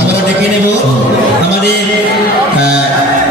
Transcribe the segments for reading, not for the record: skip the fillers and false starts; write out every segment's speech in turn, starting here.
আমরা ডেকে নেব আমাদের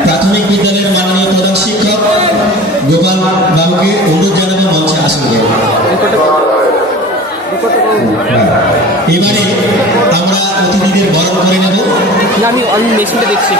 প্রাথমিক বিদ্যালয়ের মাননীয় প্রধান শিক্ষক গোপাল বাবুকে অনুরোধ জানাবো মঞ্চে আসুন। এবারে আমরা অতিথিদের বরণ করে নেব। আমি মেশিনটা দেখছি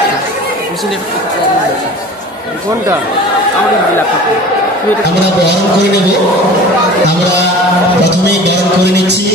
কোনটা আমরা বরণ করে নেব। আমরা প্রথমেই বরণ করে নিচ্ছি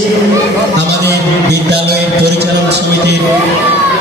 আমাদের বিদ্যালয়ের পরিচালন সমিতির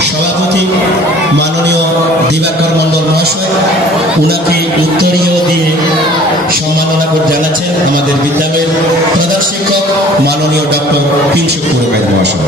সভাপতি মাননীয় দিবাকর মণ্ডল মহাশয়। উনাকে উত্তরীয় দিয়ে সম্মাননা করে জানাচ্ছেন আমাদের বিদ্যালয়ের প্রধান শিক্ষক মাননীয় ডক্টর কিংশুক পুরকাইত মহাশয়।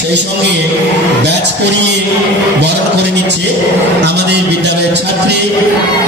সেই সঙ্গে ব্যাচ করিয়ে বরণ করে নিচ্ছে আমাদের বিদ্যালয়ের ছাত্রী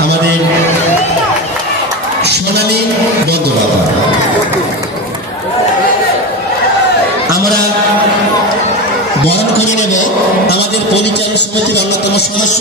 আমাদের সোনালী বন্দ্যোপাধ্যায়। আমরা বরণ করে নেব আমাদের পরিচালন সমিতির অন্যতম সদস্য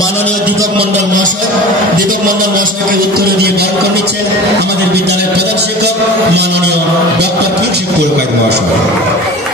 মাননীয় দীপক মণ্ডল মহাশয়। দীপক মণ্ডল মহাশয়কে উত্তরে দিয়ে বরণ করে নিচ্ছেন আমাদের বিদ্যালয়ের প্রধান শিক্ষক মাননীয় ডক্টর কিংশুক পুরকাইত মহাশয়।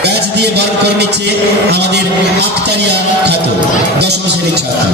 ব্যাচ দিয়ে বরণ করে নিচ্ছে আমাদের আখতারিয়া খাতুন, 10ম শ্রেণীর ছাত্র।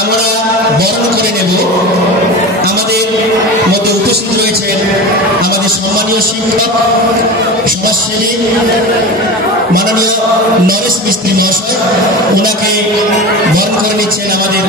আমরা বরণ করে নেব আমাদের মধ্যে উপস্থিত রয়েছেন আমাদের সম্মানীয় শিক্ষক সমাজসেবী মাননীয় নরেশ মিস্ত্রি মহাশয়। ওনাকে বরণ করে নিচ্ছেন আমাদের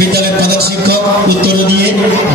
বিদ্যালয়ের প্রধান শিক্ষক উত্তর দিয়ে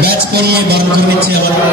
ব্যাচ করিয়ে বরণ করে নিচ্ছে আমাদের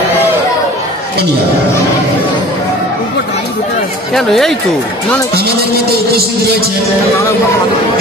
আমাদের মধ্যে উপস্থিত রয়েছেন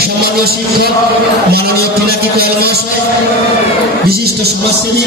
সম্মানীয় শিক্ষক মাননীয় পিনাকি কোয়াল মহাশয়, বিশিষ্ট সমাজসেবী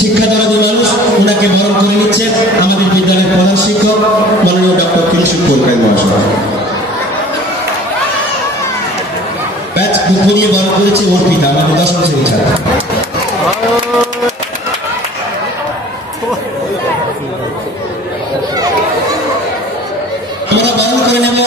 শিক্ষাদরদী মানুষ। ওনাকে বরণ করে নিচ্ছেন আমাদের বিদ্যালয়ের প্রধান শিক্ষক মাননীয় ডক্টর কিংশুক পুরকাইত মহাশয়। ব্যাচ করিয়ে বরণ করেছে অর্পিতা, আমাদের 10ম শ্রেণীর ছাত্র। আমরা বরণ করে নেব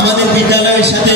আমাদের বিদ্যালয়ের সাথে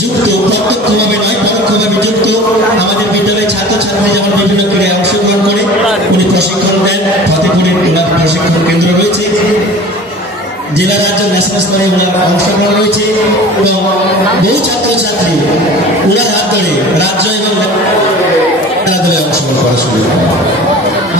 যুক্ত, প্রত্যক্ষভাবে নয় পরোক্ষভাবে যুক্ত আমাদের বিদ্যালয়ের ছাত্রছাত্রী যেমন বিভিন্ন ক্রীড়ায় অংশগ্রহণ করে উনি প্রশিক্ষণ দেন। ফতেপুরে ওনার প্রশিক্ষণ কেন্দ্র রয়েছে, জেলা রাজ্য ন্যাশনাল স্তরে ওনার অংশগ্রহণ রয়েছে এবং বহু ছাত্রছাত্রী ওনার হাত ধরে রাজ্য এবং খেলাধুলায় অংশগ্রহণ করা শুরু করে।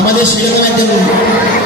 আমাদের সেরকম একজন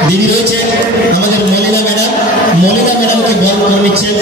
দিদি রয়েছে আমাদের মলিনা ম্যাডাম। মলিনা ম্যাডামকে বরণ করে নিচ্ছেন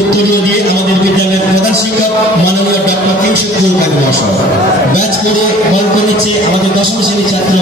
উত্তরীয় দিয়ে আমাদের বিদ্যালয়ের প্রধান শিক্ষক মাননীয় ডক্টর কিংশুক পুরকাইত মহাশয়। ব্যাচ করে বরণ করে নিচ্ছে আমাদের 10ম শ্রেণীর ছাত্র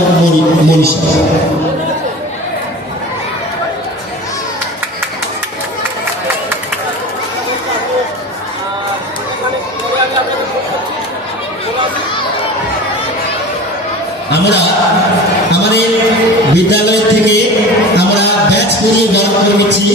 মনীষা। আমরা আমাদের বিদ্যালয় থেকে আমরা ব্যাচ করিয়ে বরণ করে নিচ্ছি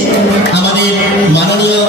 আমাদের মাননীয়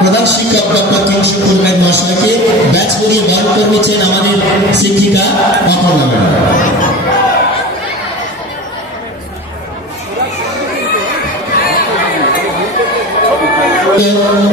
প্রধান শিক্ষক ডক্টর কিংশুক পুরকাইত মহাশয়কে। ব্যাচ করিয়ে বরণ করে নিচ্ছেন আমাদের শিক্ষিকা অপর্ণা ম্যাডাম।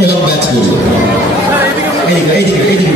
এবং ব্যাচ করিয়ে এইদিকে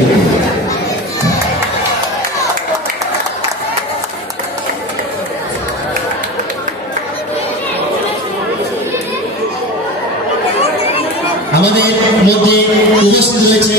আমাদের মধ্যে উপস্থিত রয়েছে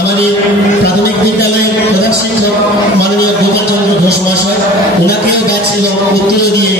আমাদের প্রাথমিক বিদ্যালয়ের প্রধান শিক্ষক মাননীয় গোপাল চন্দ্র ঘোষ মহাশয়। ওনাকেও ব্যাচ এবং উত্তর দিয়ে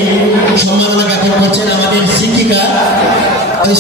সম্মাননা জ্ঞাপন করছেন আমাদের শিক্ষিকা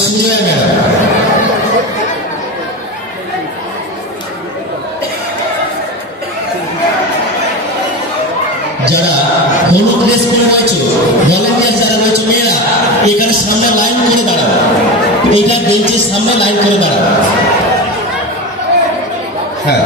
সুজয়া ম্যাডাম। যারা হলুদ ড্রেস পরে রয়েছে ভলেন্টিয়ার যারা রয়েছে মেয়েরা, এখানে সামনে লাইন করে দাঁড়াবে, এইটা বেঞ্চের সামনে লাইন করে দাঁড়াবে। হ্যাঁ,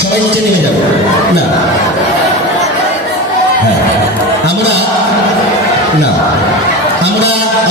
সবাই নিচে নেমে যাবে না। হ্যাঁ, আমরা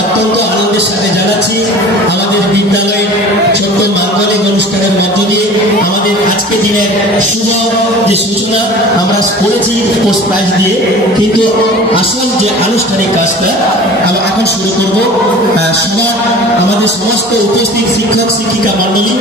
অত্যন্ত আনন্দের সাথে জানাচ্ছি আমাদের বিদ্যালয়ের ছোট্ট মাঙ্গলিক অনুষ্ঠানের মধ্য দিয়ে আমাদের আজকে দিনের শুভ যে সূচনা আমরা করেছি পোস্ট প্রাইজ দিয়ে, কিন্তু আসল যে আনুষ্ঠানিক কাজটা আমরা এখন শুরু করব। সবার আমাদের সমস্ত উপস্থিত শিক্ষক শিক্ষিকা মণ্ডলী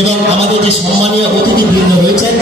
এবং আমাদের যে সম্মানীয় অতিথিবৃন্দ রয়েছেন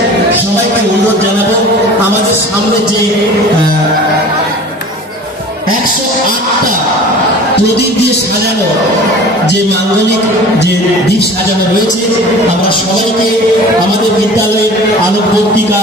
সবাইকে অনুরোধ জানাবো আমাদের সামনে যে 108টা প্রদীপ দিয়ে সাজানো যে মাঙ্গলিক যে দ্বীপ সাজানো রয়েছে, আমরা সবাইকে আমাদের বিদ্যালয়ের আলোকবর্তিকা,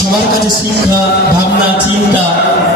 সবার কাছে শিক্ষা, ভাবনা, চিন্তা,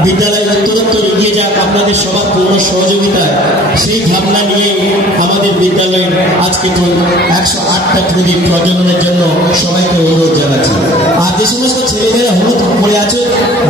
বিদ্যালয় উত্তরোত্তর এগিয়ে যাক আপনাদের সবার পূর্ণ সহযোগিতায়, সেই ভাবনা নিয়ে আমাদের বিদ্যালয়ের আজকে 108টা প্রদীপ প্রজ্বলনের জন্য সবাইকে অনুরোধ জানাচ্ছি। আর যে সমস্ত ছেলেমেয়েরা হলুদ পড়ে আছে,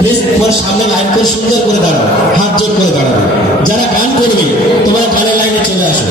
বেশ পরে সামনে লাইন করে সুন্দর করে দাঁড়াবে, হাত জোর করে দাঁড়াবে। যারা গান করবে তোমরা গানের লাইনে চলে আসো।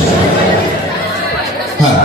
হ্যাঁ,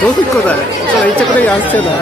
তৌফিক কোথায়? ইচ্ছা করে আসছে না।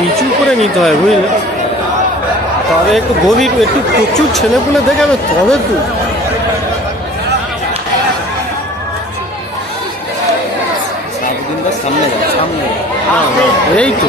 নিচু করে নিতে হয়, বুঝলে? তবে একটু গভীর, একটু প্রচুর ছেলেপুলে দেখাবে তবে তো। সামনে সামনে এই তো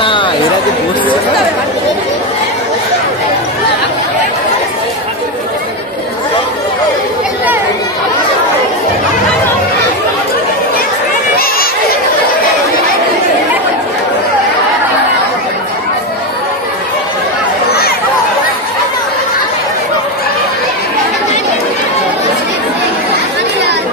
না, এরা যে বসছে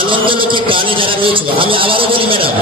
আনন্দলোকে গানে যারা রয়েছে, আমি আবারও বলি ম্যাডাম,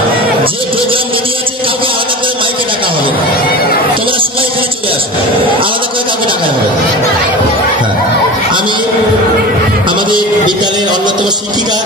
যে প্রোগ্রাম রেডি আছে কাউকে আলাদা করে মাইকে ডাকা হবে না, তোমরা সবাই এখানে চলে আসো, আলাদা করে কাউকে ডাকা হবে। হ্যাঁ, আমি আমাদের বিদ্যালয়ের অন্যতম শিক্ষিকা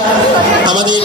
আমাদের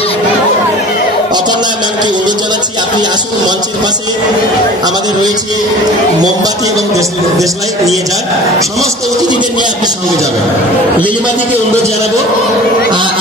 অপর্ণা ম্যামকে অনুরোধ জানাচ্ছি, আপনি আসুন মঞ্চের পাশে। আমাদের রয়েছে মোমবাতি এবং দেশলাই নিয়ে যান, সমস্ত অতিথিদের নিয়ে আপনি সঙ্গে যাবেন। লিলিমাদিকে অনুরোধ জানাবো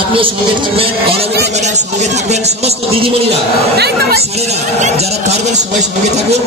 আপনিও সঙ্গে থাকবেন, অনামিকা ম্যাডাম সঙ্গে থাকবেন, সমস্ত দিদিমণিরা, স্যারেরা যারা পারবেন সবাই সঙ্গে থাকুন।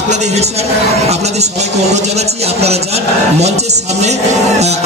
আপনাদের হেড স্যার, আপনাদের সবাইকে অনুরোধ জানাচ্ছি আপনারা যান মঞ্চের সামনে,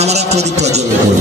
আমরা প্রদীপ প্রজ্বলন করব।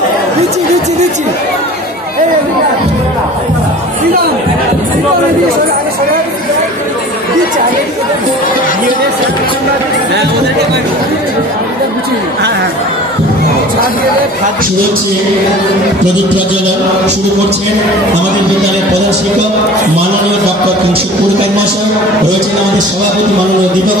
প্রদীপ প্রজ্বলন শুরু করছেন আমাদের বিদ্যালয়ের প্রধান শিক্ষক মাননীয় ডক্টর কিংশুক মহাশয়, রয়েছেন আমাদের সভাপতি মাননীয় দীপক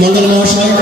মন্ডল মহাশয়,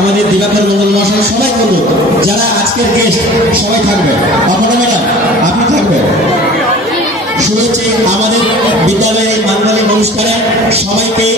আমাদের দিবাকর মন্ডল মহাশয়, সবাই বলবো যারা আজকের গেস্ট সবাই থাকবেন। আপনারা ম্যাডাম আপনি থাকবেন। শুরু হচ্ছে আমাদের বিদ্যালয়ের এই মাঙ্গলিক অনুষ্ঠানে, সবাইকে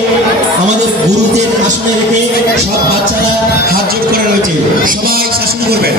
আমাদের গুরুদের আসনে রেখে সব বাচ্চারা হাত জোট করে রয়েছে, সবাই শাসন করবেন।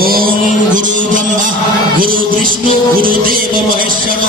ওম গুরু ব্রহ্মা গুরু বিষ্ণু গুরুদেব মহেশ্বর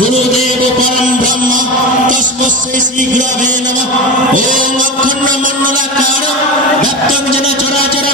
গুরুদেব পরম ব্রহ্ম তস্মৈ শ্রী গুরবে নমঃ। ওম অখণ্ড মণ্ডলাকার ব্যক্তং যেন চরাচর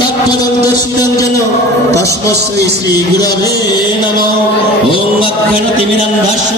তৎপদং দর্শিতং যেন তস্মৈ শ্রী গুরবে নমঃ। ওম অজ্ঞানতিমিরান্ধস্য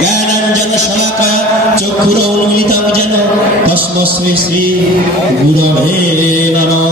জ্ঞানাঞ্জন শলাকায়া চক্ষুরোন্মিলিতং যেন তস্মৈ শ্রী গুরবে নমঃ।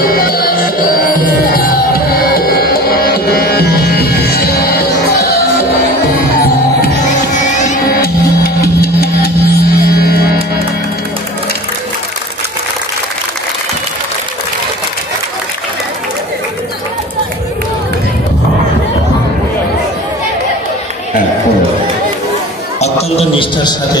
অত্যন্ত নিষ্ঠার সাথে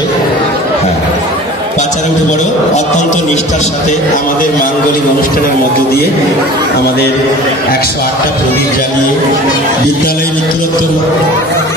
বাচ্চারা উঠে বড় অত্যন্ত নিষ্ঠার সাথে আমাদের মাঙ্গলিক অনুষ্ঠানের মধ্য দিয়ে আমাদের 108টা প্রদীপ জ্বালিয়ে বিদ্যালয়ের উত্তরোত্তর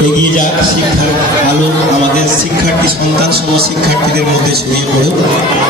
এগিয়ে যাক, শিক্ষার আলো আমাদের শিক্ষার্থী সন্তান সম শিক্ষার্থীদের মধ্যে ছড়িয়ে পড়ুক,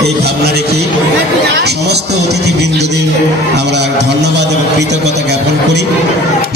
এই ভাবনা রেখে সমস্ত অতিথিবৃন্দদের আমরা ধন্যবাদ এবং কৃতজ্ঞতা জ্ঞাপন করি।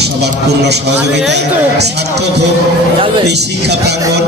সবার পূর্ণ সহযোগিতায় সার্থক হোক এই শিক্ষা প্রাঙ্গণ,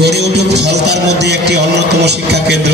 গড়ে উঠুক ফলতার মধ্যে একটি অন্যতম শিক্ষা কেন্দ্র।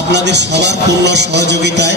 আপনাদের সবার পূর্ণ সহযোগিতায়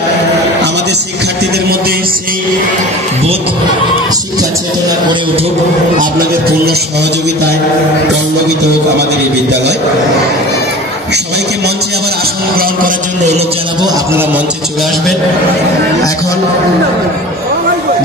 আমাদের শিক্ষার্থীদের মধ্যে সেই বোধ শিক্ষা চেতনা গড়ে উঠুক, আপনাদের পূর্ণ সহযোগিতায় পল্লবিত হোক আমাদের এই বিদ্যালয়। সবাইকে মঞ্চে আবার আসন গ্রহণ করার জন্য অনুরোধ জানাবো, আপনারা মঞ্চে চলে আসবেন। এখন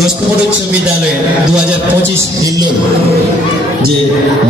দোস্তপুর উচ্চ বিদ্যালয়ের 2025 হিল্লোল যে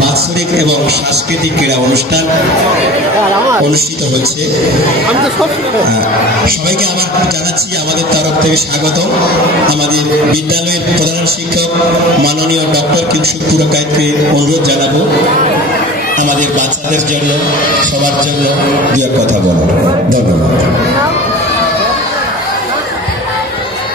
বাৎসরিক এবং সাংস্কৃতিক ক্রীড়া অনুষ্ঠান অনুষ্ঠিত হচ্ছে, সবাইকে আবার জানাচ্ছি আমাদের তরফ থেকে স্বাগত। আমাদের বিদ্যালয়ের প্রধান শিক্ষক মাননীয় ডক্টর কিংসুক পুরকাইতকে অনুরোধ জানাবো আমাদের বাচ্চাদের জন্য সবার জন্য দু এক কথা বলো। ধন্যবাদ।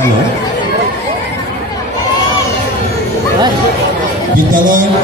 হ্যালো, বিদ্যালয়ের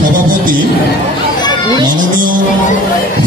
সভাপতি মাননীয়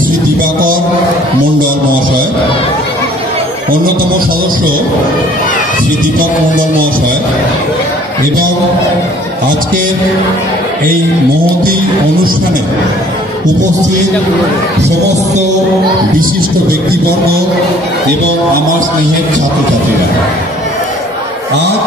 শ্রী দিবাকর মণ্ডল মহাশয়, অন্যতম সদস্য শ্রী দীপক মণ্ডল মহাশয় এবং আজকের এই মহতী অনুষ্ঠানে উপস্থিত সমস্ত বিশিষ্ট ব্যক্তিবর্গ এবং আমার স্নেহের ছাত্রছাত্রীরা, আজ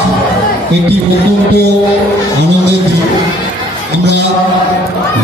একটি অত্যন্ত আনন্দের দিন। আমরা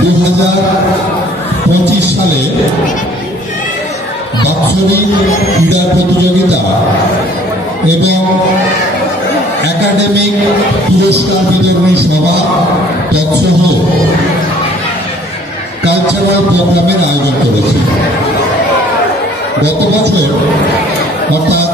2025 সালে বাৎসরিক ক্রীড়া প্রতিযোগিতা এবং একাডেমিক পুরস্কার বিতরণী সভা তৎসহ কালচারাল প্রোগ্রামের আয়োজন করেছি। গত বছর অর্থাৎ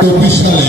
24 সালে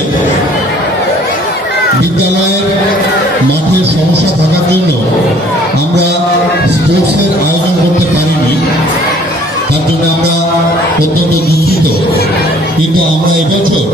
বিদ্যালয়ের মাঠের সমস্যা থাকার জন্য আমরা স্পোর্টসের আয়োজন করতে পারিনি, তার জন্য আমরা অত্যন্ত দুঃখিত। কিন্তু আমরা এবছর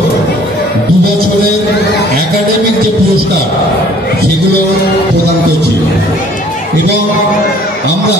2 বছরের একাডেমিক যে পুরস্কার সেগুলো প্রদান করছি এবং আমরা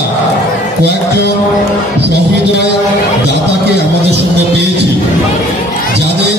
কয়েকজন সহৃদয় দাতাকে আমাদের সঙ্গে পেয়েছি, যাদের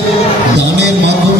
দানের মাধ্যমে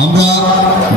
আমরা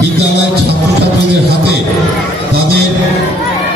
বিদ্যালয়ের ছাত্রছাত্রীদের হাতে তাদের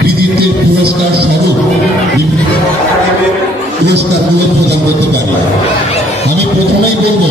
কৃতিত্বের পুরস্কার স্বরূপ পুরস্কারগুলো প্রদান করতে পারি। আমি প্রথমেই বলব,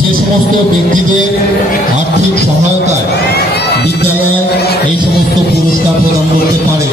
যে সমস্ত ব্যক্তিদের আর্থিক সহায়তায় বিদ্যালয় এই সমস্ত পুরস্কার প্রদান করতে পারে,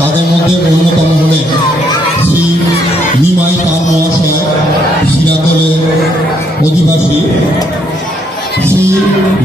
তাদের মধ্যে অন্যতম হলেন শ্রী নিমাই পাল মহাশয়, সিরাতলের অধিবাসী, শ্রী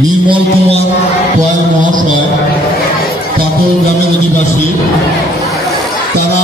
নির্মল কুমার কয়াল মহাশয়, কাকল গ্রামের অধিবাসী। তারা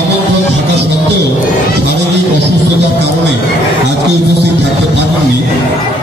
আমন্ত্রণ থাকা সত্ত্বেও শারীরিক অসুস্থতার কারণে আজকে উপস্থিত থাকতে পারেননি।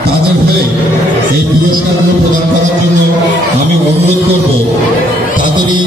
তাদের হয়ে এই পুরস্কারগুলো প্রদান করার জন্য আমি অনুরোধ করব, তাদেরই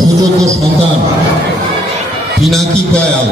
সুযোগ্য সন্তান পিনাকি কয়াল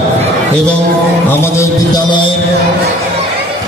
এবং আমাদের বিদ্যালয়ের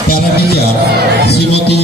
প্যারা টিচার শ্রীমতী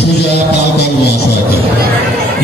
সুজয়া পালকর মহাশয়কে।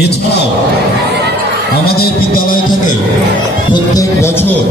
এছাড়াও আমাদের বিদ্যালয় থেকে প্রত্যেক বছর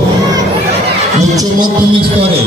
উচ্চ মাধ্যমিক স্তরে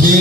যে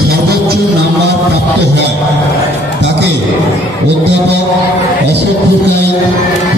সর্বোচ্চ নাম্বার প্রাপ্ত হয় তাকে অধ্যাপক অশোক পুরকাইত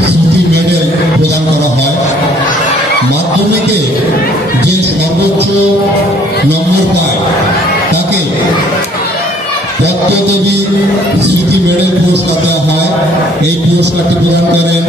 স্মৃতি মেডেল প্রদান করা হয়। মাধ্যমিকে যে সর্বোচ্চ নম্বর পায় তাকে পদ্মদেবী স্মৃতি মেডেল পুরস্কার দেওয়া হয়। এই পুরস্কারটি প্রদান করেন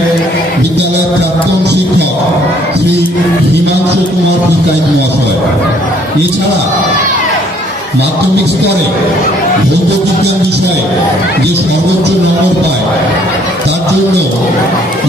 বিদ্যালয়ের প্রাক্তন শিক্ষক শ্রী হিমাংশু কুমার পুরকাইত মহাশয়। এছাড়া মাধ্যমিক স্তরে ভৌত বিজ্ঞান বিষয়ে যে সর্বোচ্চ নম্বর পায় তার জন্য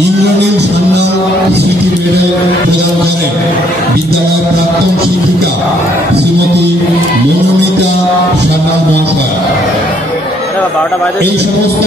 ইন্দ্রনীল সান্যাল স্মৃতি মেডেল প্রদান করেন বিদ্যালয়ের প্রাক্তন শিক্ষিকা শ্রীমতী মনোমিতা সান্যাল মহাশয়। এই সমস্ত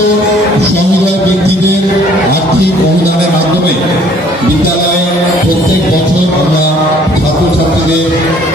সহৃদয় ব্যক্তিদের আর্থিক অনুদানের মাধ্যমে বিদ্যালয়ে প্রত্যেক বছর আমরা ছাত্রছাত্রীদের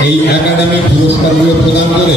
এই একাডেমিক পুরস্কারগুলো প্রদান করে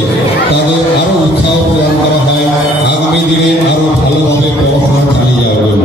তাদের আরো উৎসাহ প্রদান করা হয় আগামী দিনে আরো ভালোভাবে পড়াশোনা চালিয়ে যাওয়ার জন্য।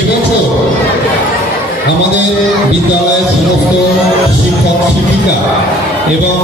এবছর আমাদের বিদ্যালয়ের সমস্ত শিক্ষক শিক্ষিকা এবং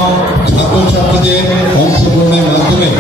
ছাত্রছাত্রীদের অংশগ্রহণের মাধ্যমে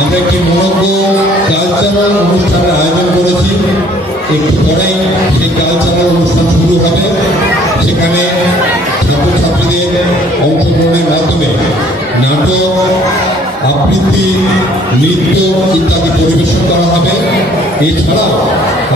আমরা একটি মনোজ্ঞ কালচারাল অনুষ্ঠানের আয়োজন করেছি। একটু পরেই সেই কালচারাল অনুষ্ঠান শুরু হবে। সেখানে ছাত্রছাত্রীদের অংশগ্রহণের মাধ্যমে নাটক, আবৃত্তি, নৃত্য ইত্যাদি পরিবেশন করা হবে। এছাড়াও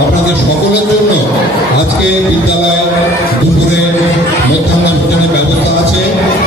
আপনাদের সকলের জন্য আজকে বিদ্যালয়ে দুপুরে মধ্যাহ্ন ভোজনের ব্যবস্থা আছে।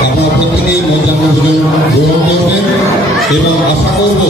আপনারা প্রত্যেকেই মধ্যাহ্ন ভোজন গ্রহণ করবেন এবং আশা করব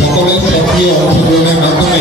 সকলের সক্রিয় অংশগ্রহণের মাধ্যমে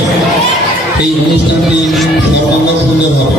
এই অনুষ্ঠানটি সর্বাঙ্গ সুন্দর হবে।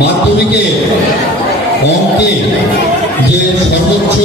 মাধ্যমিকে অঙ্কে যে সর্বোচ্চ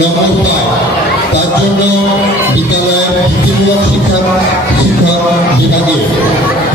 নম্বর পায় তার জন্য বিদ্যালয়ের বৃত্তিমূলক শিক্ষক বিভাগে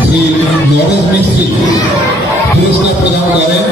শ্রী নরেশ মিস্ত্রি পুরস্কার প্রদান করেন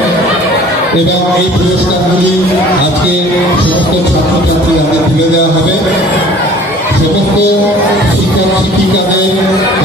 এবং এই পুরস্কারগুলি আজকে সমস্ত ছাত্রছাত্রীর হাতে তুলে দেওয়া হবে। সমস্ত শিক্ষক শিক্ষিকাদের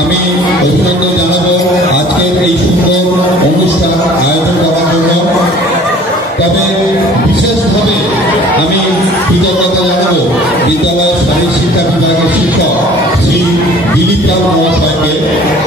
আমি অভিনন্দন জানাবো আজকের এই সুন্দর অনুষ্ঠান আয়োজন করার জন্য। তবে বিশেষভাবে আমি কৃতজ্ঞতা জানাবো বিদ্যালয়ের শারীরিক শিক্ষা বিভাগের শিক্ষক শ্রী দিলীপ পাল মহাশয়কে,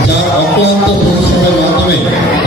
যার অক্লান্ত পরিশ্রমের মাধ্যমে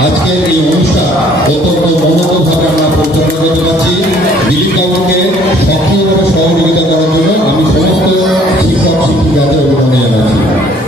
আজকের এই অনুষ্ঠান অত্যন্ত মনোজ্ঞভাবে আমরা পরিচালনা করতে পারছি। দিলীপ বাবুকে সক্রিয়ভাবে সহযোগিতা করার জন্য আমি সমস্ত শিক্ষক শিক্ষিকাদের অভিনন্দন জানাচ্ছি।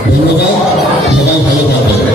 ধন্যবাদ, সবাই ভালো থাকবেন।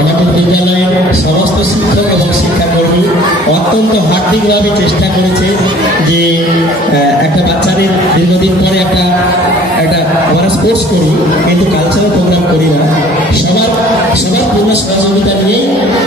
আমাদের বিদ্যালয়ের সমস্ত শিক্ষক এবং শিক্ষাকর্মী অত্যন্ত হার্দিকভাবে চেষ্টা করেছে যে একটা বাচ্চাদের দীর্ঘদিন পরে একটা আমরা স্পোর্টস করি কিন্তু কালচারাল প্রোগ্রাম করি না, সবার পূর্ণ সহযোগিতা নিয়েই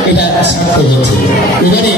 এটা সার্থক হচ্ছে। এবারে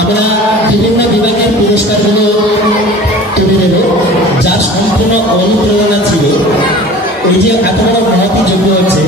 আমরা বিভিন্ন বিভাগের পুরস্কারগুলো তুলে দেব। যার সম্পূর্ণ অনুপ্রেরণা ছিল এই যে এত বড় মহতি যোগ্য হচ্ছে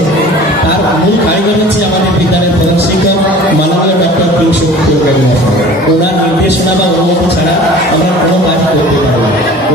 তার মূল কারিগর হচ্ছে আমাদের বিদ্যালয়ের প্রধান শিক্ষক মাননীয় ডক্টর পিংশু পুরকাইত মহাশয়। ওনার নির্দেশনা বা অনুমতি ছাড়া আমরা কোনো কাজ করতে পারি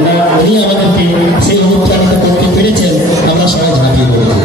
না। উনি আমাদেরকে সেই অনুপ্রাণিত করতে পেরেছেন, আমরা সবাই ঝাঁপিয়ে পড়েছি।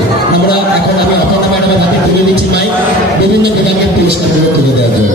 আমি অপর্ণা ম্যাডামের হাতে তুলে দিচ্ছি মাইক বিভিন্ন বিভাগের পুরস্কারগুলো তুলে দেওয়ার জন্য।